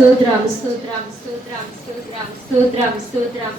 స్తోత్రం స్తోత్రం స్తోత్రం స్తోత్రం స్తోత్రం స్తోత్రం.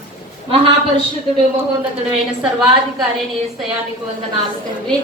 మహాపరిశుద్ధుడు మహోన్నతుడు అయిన సర్వాధికారి అయిన యేసయ్యా నీకు వందనాలు తండ్రి.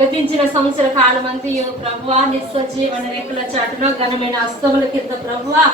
గతించిన సంవత్సర కాలమంతయు ప్రభువా నిస్సజీవన రెక్కల చాటులో ఘనమైన హస్తముల కింద ప్రభువా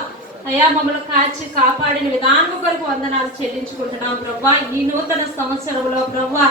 అయా మమ్మల్ని కాచి కాపాడిన విధానం కొరకు వందనాలు చెల్లించుకుంటున్నాం ప్రభువా. ఈ నూతన సంవత్సరంలో ప్రభువా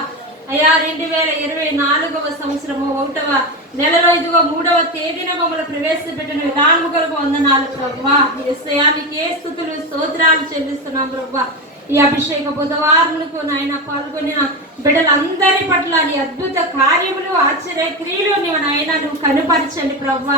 అయా 2024వ సంవత్సరము 1వ నెలలో ఇదిగో 3వ తేదీన మమ్మల్ని ప్రవేశపెట్టిన విధానం కొరకు వందనాలు ప్రభువా. యేసయ్యా నీకే స్తుతులు స్తోత్రాలు చెల్లిస్తున్నాం ప్రభువా. ఈ అభిషేక బుధవారంకు నాయన పాల్గొనిన బిడ్డలందరి పట్ల నీ అద్భుత కార్యములు ఆశ్చర్య క్రియలు నీవు నాయన నువ్వు కనుపరచండి ప్రభువా.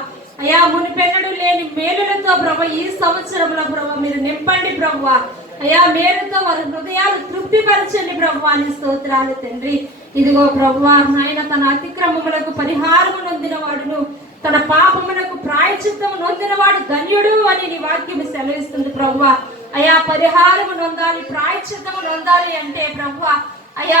అయా మునిపెన్నడు లేని మేలులతో ప్రభు ఈ సంవత్సరంలో ప్రభు మీరు నింపండి ప్రభువా. అయా మేలుతో వారి హృదయాలు తృప్తిపరచండి ప్రభువా నీ స్తోత్రాలు తండ్రి. ఇదిగో ప్రభువా నాయన తన అతిక్రమములకు పరిహారము నొందిన వాడును తన పాపములకు ప్రాయచిత్తము నొందినవాడు ధన్యుడు అని నీ వాక్యం సెలవిస్తుంది ప్రభువా. అయా పరిహారము నొందాలి ప్రాయచిత్తము నొందాలి అంటే ప్రభువా అయా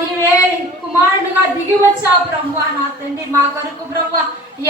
నీవే కుమారుడుగా దిగి వచ్చావు ప్రభువా నా తండ్రి మా కొరకు ప్రభువా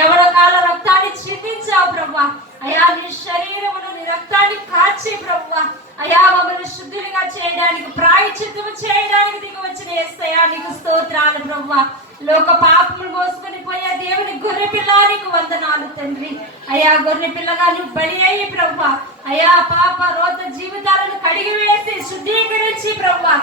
ఎవరి కాల రక్తాన్ని చిందించావు ప్రభువా. అయా నీ శరీరమును నీ రక్తాన్ని కాచి ప్రభువా అయా మమ్మల్ని శుద్ధులుగా చేయడానికి ప్రాయచిత్తము చేయడానికి దిగి వచ్చిన యేసయ్యా నీకు స్తోత్రాలు ప్రభువా. లోక పాపములు మోసుకొని పోయే దేవుని గొర్రె పిల్ల నీకు వందనాలు తండ్రి. అయా గొర్రె పిల్లగా నువ్వు బలి అయ్యి ప్రభువా అయా పాప రోత జీవితాలను కడిగి వేసి శుద్ధీకరించి ప్రభువా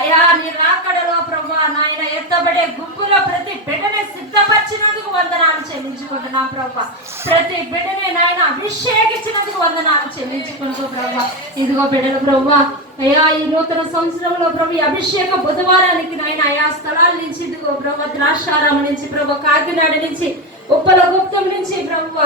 అయా నీ రాకడలో ప్రభువా నాయన ఎత్తబడే గుంపులో ప్రతి బిడ్డని సిద్ధపరిచినందుకు వందనాలు చెల్లించుకుంటున్నాం ప్రభువా. ప్రతి బిడ్డని నాయన అభిషేకించినందుకు వందనాలు చెల్లించుకుంటూ ప్రభువా. ఇదిగో బిడ్డలు ప్రభువా అయా ఈ నూతన సంవత్సరంలో ప్రభు అభిషేక బుధవారానికి నాయన ఆయా స్థలాల నుంచి ఇదిగో ప్రభు ద్రాక్షారామ నుంచి ప్రభు కాకినాడ నుంచి ఉప్పల గుప్తం నుంచి ప్రభు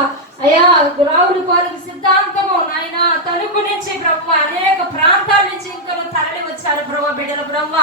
అయా రావుల పాలకు సిద్ధాంతము నాయన తణుకు నుంచి ప్రభు అనేక ప్రాంతాల నుంచి ఇంకా తరలి వచ్చారు ప్రభు బిడ్డల ప్రభు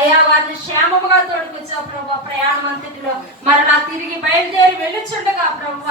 అయా వారిని క్షేమముగా తోడుకొచ్చావు ప్రభు. ప్రయాణం అంతటిలో మరలా తిరిగి బయలుదేరి వెళ్ళుచుండగా ప్రభు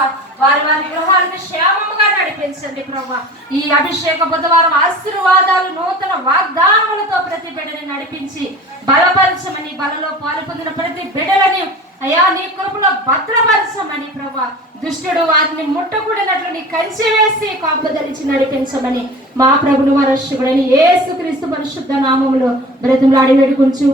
వారి గృహాలకు క్షేమముగా నడిపించండి ప్రభు. ఈ అభిషేక బుధవారం ఆశీర్వాదాలు నూతన వాగ్దానములతో ప్రతి బిడ్డని నడిపించి బలపరచమని బలలో పాలు పొందిన ప్రతి బిడ్డలని అయా నీ కృపలో భద్రపరచమని ప్రభా. దుష్టుడు వారిని ముట్టకూడనట్లు నీ కంచె వేసి కాపుదలిచి నడిపించమని మా ప్రభుని రక్షకుడైన యేసుక్రీస్తు పరిశుద్ధ నామములో బ్రతిమలాడి వేడుకొంచు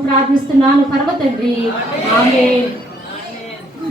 ప్రార్థిస్తున్నాను పరమ తండ్రి ఆమేన్.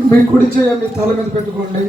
మీ కుడి చేయ మీ తల మీద పెట్టుకోండి.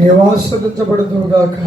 నీవు ఆశీర్వదించబడుదువు గాక,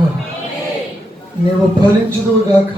నీవు ఫలించుదువు గాక,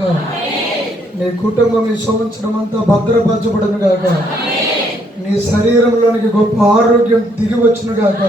నీ కుటుంబం ఈ సంవత్సరం అంతా భద్రపరచబడును గాక, నీ శరీరంలోనికి గొప్ప ఆరోగ్యం దిగి వచ్చును గాక,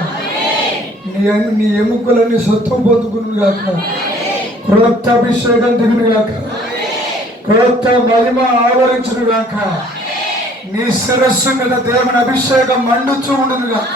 నీ ఎముకలన్నీ సత్వం పొందుకును గాక, క్రొత్త అభిషేకం దిగును గాక, క్రొత్త మహిమ ఆవరించును గాక, నీ శిరస్సు మీద దేవుని అభిషేకం మండుచూ ఉండును గాక,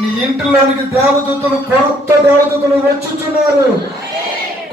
నీ ఇంటిలోనికి దేవదూతలు క్రొత్త దేవదూతలు వచ్చుచున్నారు,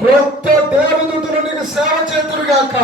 క్రొత్త దేవదూతలు నీకు సేవ చేతురు గాక.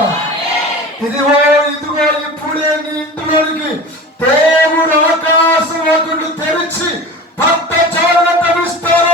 ఇదిగో ఇదిగో ఇప్పుడే నీ ఇంటిలోనికి దేవుడు ఆకాశవాకులు తెరిచి భక్త చాలన విస్తార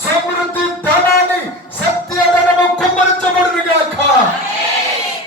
సమృద్ధి ధనాన్ని సత్యధనము కుమ్మరించబడును గాక.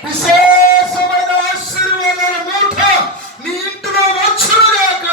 విశేషమైన ఆశీర్వాదాల మూట నీ ఇంటిలో వచ్చును గాక.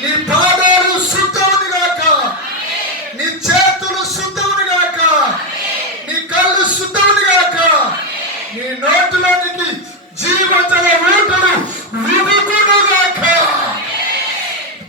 నీ పాదాలు శుద్ధమును గాక, నీ చేతులు శుద్ధమును గాక, నీ కళ్ళు శుద్ధమును గాక, నీ నోటిలోనికి జీవజల ఊటలు విడుగును గాక.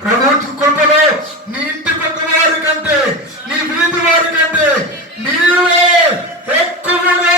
ప్రభుత్వ కృపలో నీ ఇంటి పక్క వారి కంటే నీ వీధి వారి కంటే నీవే ఎక్కువగా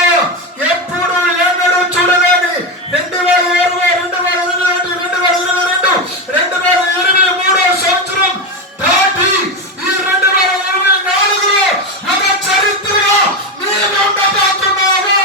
ఎప్పుడు ఎన్నడూ చూడలేని 2020, 2021, 2022, 2023 సంవత్సరం దాటి ఈ 2024లో ఒక చరిత్రగా నీవు ఉండబోతున్నావు.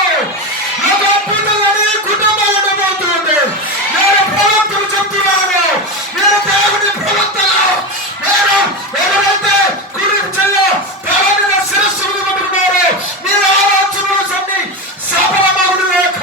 ఒక పుట్టలని కుటుంబం ఉండబోతుంది. నేను ప్రవక్తలు చెప్తున్నాను, నేను దేవుని ప్రవక్తను. నేను ఎవరైతే కుడి చెయ్య ప్రవక్తల శిరస్సును పట్టుకున్నారో నీ ఆలోచనలు అన్ని సఫలమగును గాక.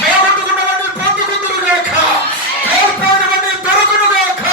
పోగొట్టుకున్నవన్నీ పొందుకుందురు గాక, కోల్పోయినవన్నీ దొరుకును గాక.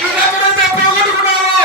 నువ్వు ఎక్కడైతే పోగొట్టుకున్నావో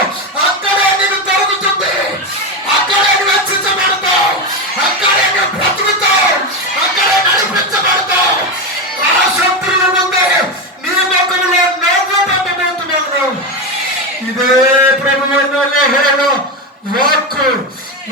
అక్కడే నీకు దొరుకుతుంది, అక్కడే నువ్వు రక్షించబడతావు, అక్కడే నువ్వు బ్రతుకుతావు, అక్కడే నడిపించబడతావు. ఆ శత్రువు ముందే నీ ముఖంలో నవ్వు పంపబోతున్నాను. ఇదే ప్రభువైన యెహోవా వాక్కు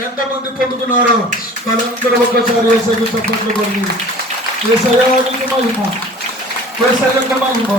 ఎంతమంది పొందుకున్నారో వాళ్ళందరూ ఒక్కసారి యేసయ్యకు చప్పట్లు కొట్టి యేసయ్యానికి మహిమ, యేసయ్యకు మహిమ,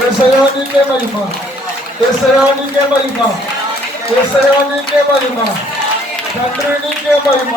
యేసయ్యానికే మహిమ, యేసయ్యానికే మహిమ, యేసయ్యానికే మహిమ, తండ్రి నీకే మహిమ,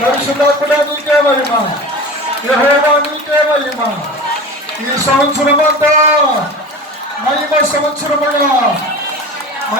పరిశుద్ధాత్ముడా నీకే మహిమ, యెహోవా నీకే మహిమ. ఈ సంవత్సరమంతా మహిమ సంవత్సరముగా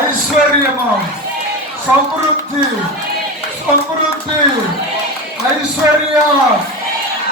ఐశ్వర్యము, సమృద్ధి, సమృద్ధి, ఐశ్వర్య,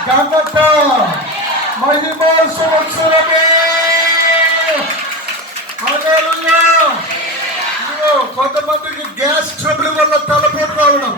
ఘనత, మహిమ సంవత్సరమే. హల్లెలూయా. కొంతమందికి గ్యాస్ ట్రబుల్ వల్ల తలపోటు రావడం,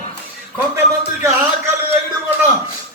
కొంతమందికి ఆకలి వేయడం వల్ల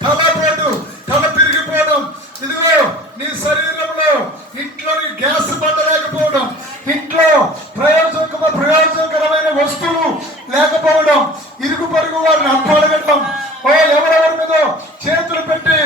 తలపోటు, తల తిరిగిపోవడం. ఇదిగో నీ శరీరంలో ఇంట్లోని గ్యాస్ పడలేకపోవడం, ఇంట్లో ప్రయోజనకరమైన వస్తువులు లేకపోవడం, ఇరుగు పొరుగు వారిని అప్పడగడం, ఎవరెవరి మీద చేతులు పెట్టి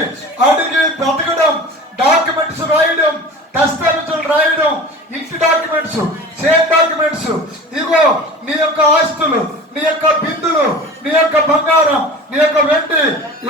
అడిగి బ్రతకడం, డాక్యుమెంట్స్ రాయడం, దస్తావేజులు రాయడం, ఇంటి డాక్యుమెంట్స్, షేర్ డాక్యుమెంట్స్, ఇగో నీ యొక్క ఆస్తులు, నీ యొక్క బిందులు, నీ యొక్క బంగారం, నీ యొక్క వెండి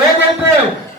ఏదైతే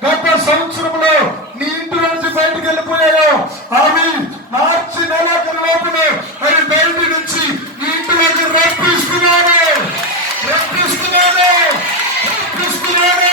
గత సంవత్సరంలో నీ ఇంటి నుంచి బయటకు వెళ్ళిపోయాయో అవి మార్చి నెలాఖరు లోపల అవి బయట నుంచి నీ ఇంటిలోకి రప్పిస్తున్నాను, రప్పిస్తున్నాను, రప్పిస్తున్నాను,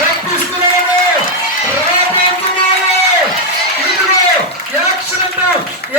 రప్పిస్తున్నాను, రాబోతున్నాను. ఇదిగో యాక్సిడెంట్,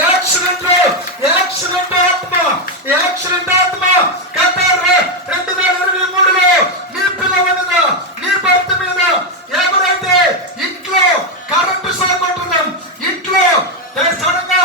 యాక్సిడెంట్, యాక్సిడెంట్ ఆత్మ, యాక్సిడెంట్ ఆత్మ గత 2023లో నీ పిల్లల మీద, నీ భర్త మీద ఎవరైతే ఇంట్లో కరెంటు షాక్ ఉంటున్నాం, ఇంట్లో సడన్గా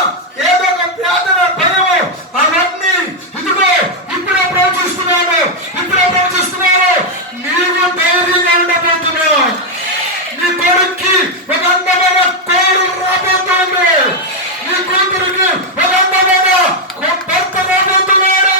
ఏదో ఒక వేదన, భయం, అవన్నీ ఇదిగో ఇప్పుడే ప్రవచిస్తున్నాను, ఇప్పుడే ప్రవచిస్తున్నాను. నీవు ధైర్యంగా ఉండబోతున్నావు. నీ కొడుక్కి ఒక అందమైన కోరు రాబోతుంది, నీ కూతురికి ఒక అందమైన భర్త రాబోతున్నాడు.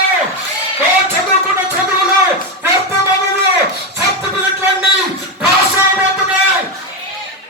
చదువుకున్న చదువులు వ్యర్థమవులు, సర్టిఫికెట్లన్నీ పాస్ అవబోతున్నాయి.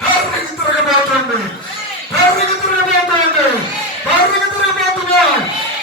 ధైర్యంగా తిరగబోతుంది, ధైర్యంగా తిరగబోతుంది, ధైర్యంగా తిరగబోతున్నాయి.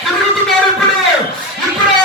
తిరుగుతున్నారు ఇప్పుడే, ఇప్పుడే,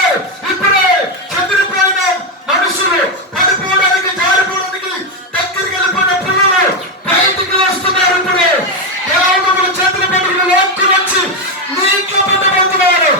ఇప్పుడే. చెదిరిపోయిన మనుషులు, పడిపోవడానికి, జారిపోవడానికి దగ్గరికి వెళ్ళిపోయిన పిల్లలు బయటికి వస్తున్నారు ఇప్పుడే. దేవుడు చేతులు పట్టుకుని లోక్కు వచ్చి నీ ఇంట్లో పెట్టబోతున్నారు.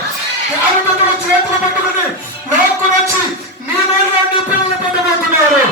దేవుడు చేతులు పట్టుకుని లోక్కు వచ్చి నీ నోళ్ళలో నీ పిల్లలు పెట్టబోతున్నారు.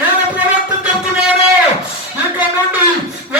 నేను ప్రవక్త చెప్తున్నాను, ఇక్కడ నుండి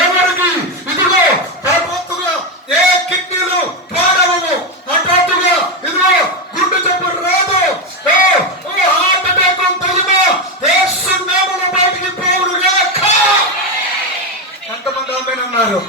ఎవరికి ఇదిగో ప్రభుత్వంగా ఏ కిడ్నీలు పాడవవు, అటుగా ఇదిగో గుండె జబ్బు రాదు, హార్ట్ అటాక్ తగిన యేసు నామములో బయటికి పోవుగాక. ఎంతమంది ఆమేనన్నారు?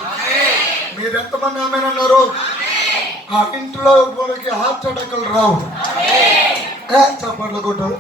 మీరు ఎంతమంది ఆమేనన్నారు? ఆ ఇంట్లో మనకి హార్ట్ అటాక్లు రావు. చప్పట్లు కొట్టారు.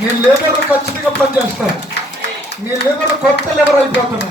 నీ లేబర్లు ఖచ్చితంగా పనిచేస్తారు. నీ లేబర్ కొత్త లేబర్ అయిపోతున్నా.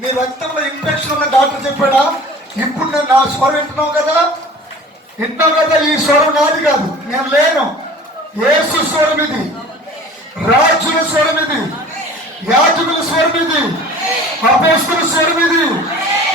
నీ రక్తంలో ఇన్ఫెక్షన్ ఉన్న డాక్టర్ చెప్పాడా? ఇప్పుడు నేను నా స్వరం వింటున్నావు కదా, వింటున్నావు కదా, ఈ స్వరం నాది కాదు, నేను లేను. యేసు స్వరం ఇది, రాజుల స్వరం ఇది, యాజకుల స్వరం ఇది, అపోస్తలుల స్వరం ఇది,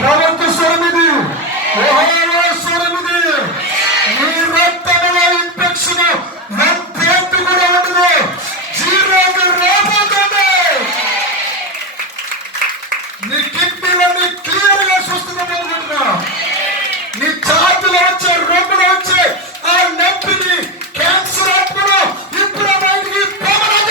ప్రవక్త స్వరం ఇది.